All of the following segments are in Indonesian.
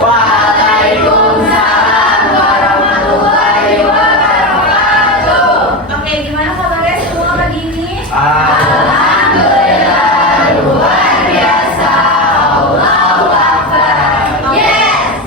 Waalaikumsalam warahmatullahi wabarakatuh. Oke, gimana kabarnya semua pagi ini? Alhamdulillah, luar biasa. Allahu Akbar. Yes.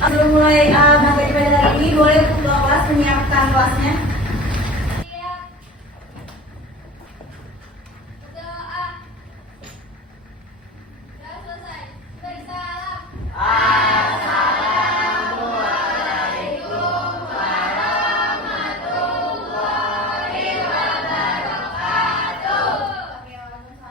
Sebelum mulai materi pada hari ini, boleh ketua kelas menyiapkan kelasnya.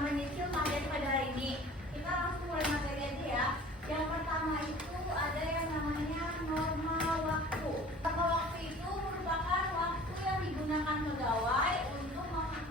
Menyicil materi pada hari ini. Kita langsung mulai materi aja ya. Yang pertama itu ada yang namanya norma waktu. Norma waktu itu merupakan waktu yang digunakan pegawai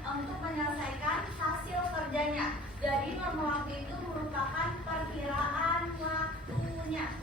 untuk menyelesaikan hasil kerjanya. Jadi norma waktu itu merupakan perkiraan waktunya.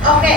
Oke,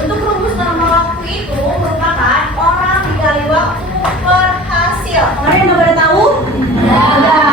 untuk rumus norma waktu itu merupakan orang dikali waktu per hasil. Kalian udah pada tahu? Ada.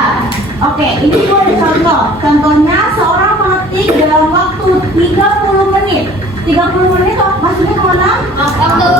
Oke, ini dulu ada contoh. Contohnya seorang mengetik dalam waktu 30 menit. 30 menit maksudnya kemana? Waktu.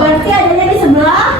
Berarti adanya di sebelah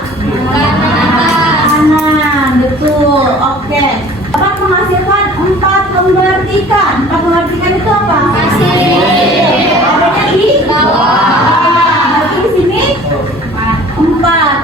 kanan. Betul. Oke. Dapat menghasilkan 4 lembar tikan. 4 lembar tikan itu apa? Hasil. Adanya di bawah. Berarti di sini 4.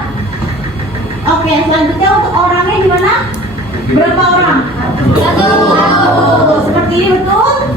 Oke, selanjutnya untuk orangnya di mana? Berapa orang? 1. Seperti ini betul?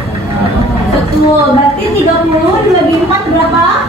Betul. Berarti 30 dibagi 4 berapa?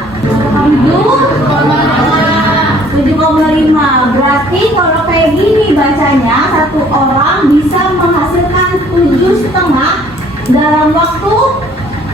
7,5. Berarti kalau kayak gini bacanya, satu orang bisa menghasilkan 7,5 dalam waktu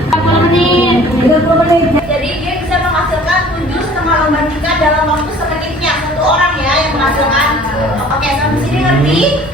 30 menit. 30 menit. Jadi dia bisa menghasilkan 7,5 lembar tikan dalam waktu semenitnya. Satu orang ya yang menghasilkan. Oke, sampai sini ngerti?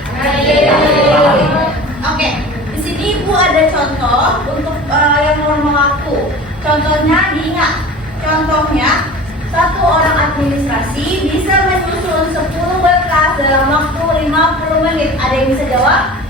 Oke, di sini Ibu ada contoh untuk yang norma waktu. Contohnya diingat. Contohnya, satu orang administrasi bisa menyusun 10 berkas dalam waktu 50 menit. Ada yang bisa jawab?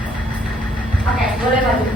Oke, boleh maju.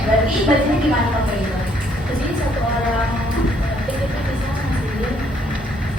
Berarti bacanya gimana Pak itu? Jadi satu orang itu bisa menghasilkan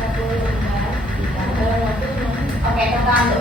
1 lembar tikan dalam waktu 5 menit. Oke, katakan tuh.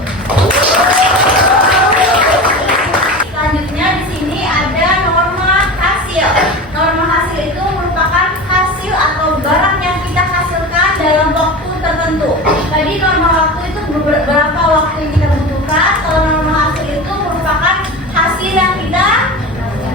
Selanjutnya di sini ada norma hasil. Norma hasil itu merupakan hasil atau barang yang kita hasilkan dalam waktu tertentu. Tadi norma waktu itu berapa waktu yang kita butuhkan. Kalau norma hasil itu merupakan hasil yang kita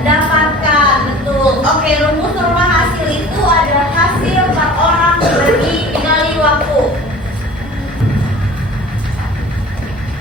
dapatkan. Betul. Oke, rumus norma hasil itu adalah hasil per orang dikali waktu.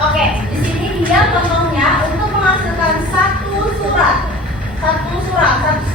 Oke, di sini dia contohnya untuk menghasilkan satu surat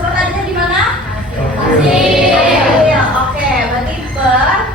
adanya di mana? Hasil. Oke, berarti per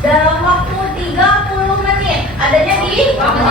dalam waktu 30 menit. Adanya di waktu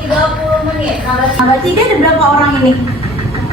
30 menit. Nah, berarti dia ada berapa orang ini?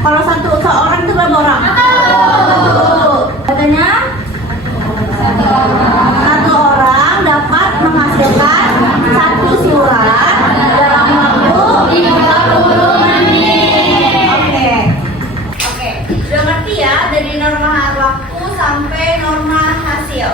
Kalau seorang itu berapa orang? 1. Katanya 1 orang dapat menghasilkan 1 surat dalam waktu 30 menit. Oke. Sudah ngerti ya dari norma waktu sampai norma hasil.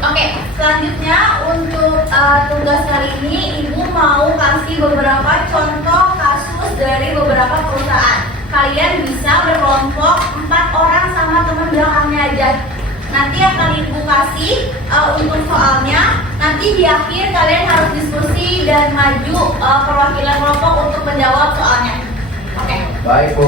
Oke, selanjutnya untuk tugas kali ini Ibu mau kasih beberapa contoh kasus dari beberapa perusahaan. Kalian bisa berkelompok 4 orang sama teman belakangnya aja. Nanti akan Ibu kasih untuk soalnya. Nanti di akhir kalian harus diskusi dan maju perwakilan kelompok untuk menjawab soalnya. Oke. Baik, Bu.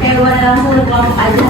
Oke, gue langsung berkelompok aja.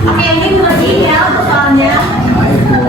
Oke, ini berarti ya untuk soalnya. Baik, Bu.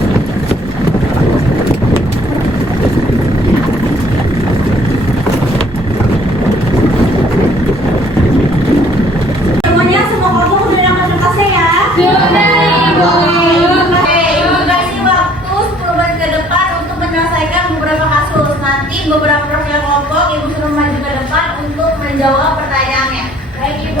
menjawab pertanyaannya. Baik Ibu.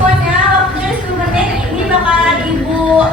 Pokoknya waktunya 10 menit ini bakalan Ibu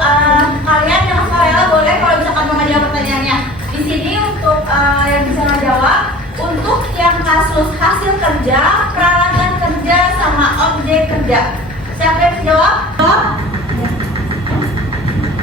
kalian yang saya boleh kalau misalkan mau menjawab pertanyaannya. Di sini untuk yang bisa menjawab untuk yang kasus hasil kerja, peralatan kerja sama objek kerja. Siapa yang bisa jawab?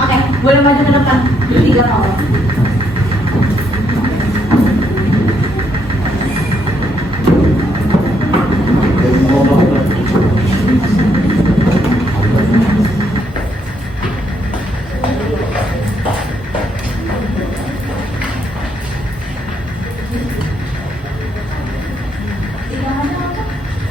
Oke, boleh maju ke depan. 3 nomor.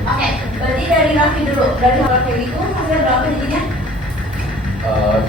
Oke, berarti dari Raffi dulu. Dari hal kayak gitu, hasil berapa jadinya?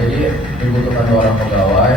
Jadi dibutuhkan 2 orang pegawai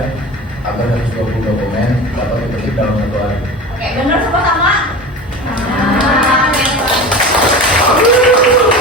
agar 120 dokumen dapat diketik dalam 1 hari. Oke, benar sama-sama?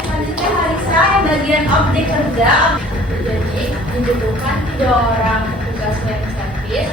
Selanjutnya Harisa yang bagian objek kerja. Jadi dibutuhkan 3 orang petugas cleaning service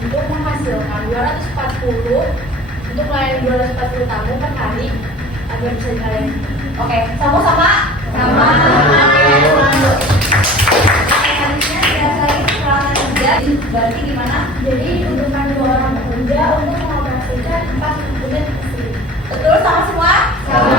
untuk menghasilkan 240 untuk melayani 240 tamu per hari agar bisa dilayani. Oke, sama-sama? Sama. Selanjutnya biasa lagi peralatan kerja. Berarti gimana? Jadi dibutuhkan 2 orang pekerja untuk mengoperasikan 4 unit mesin. Betul sama semua? Sama.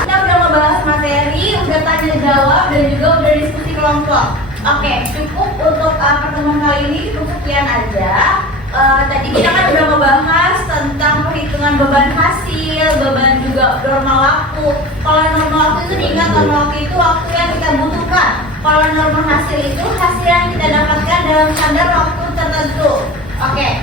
Kita udah ngebahas materi, udah tanya jawab, dan juga udah diskusi kelompok. Oke, cukup untuk pertemuan kali ini cukup sekian aja. Tadi kita kan udah ngebahas tentang perhitungan beban hasil, beban juga normal waktu. Kalau normal waktu itu diingat, normal waktu itu waktu yang kita butuhkan. Kalau normal hasil itu hasil yang kita dapatkan dalam standar waktu tertentu. Oke,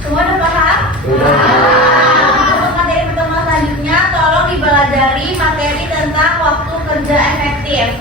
semua udah paham? Untuk materi pertemuan selanjutnya, tolong dipelajari materi tentang waktu kerja efektif.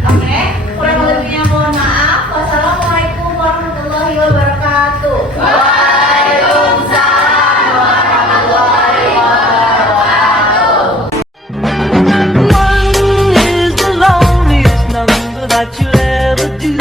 Oke, kurang lebihnya mohon maaf. Wassalamualaikum warahmatullahi wabarakatuh. Waalaikumsalam warahmatullahi wabarakatuh. One is the loneliest number that you'll ever do.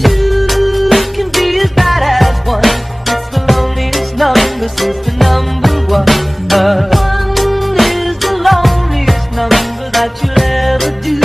Two can be as bad as one. It's the loneliest number since the number one. One is the loneliest number that you'll ever do.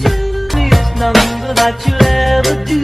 Two is the number that you'll ever do.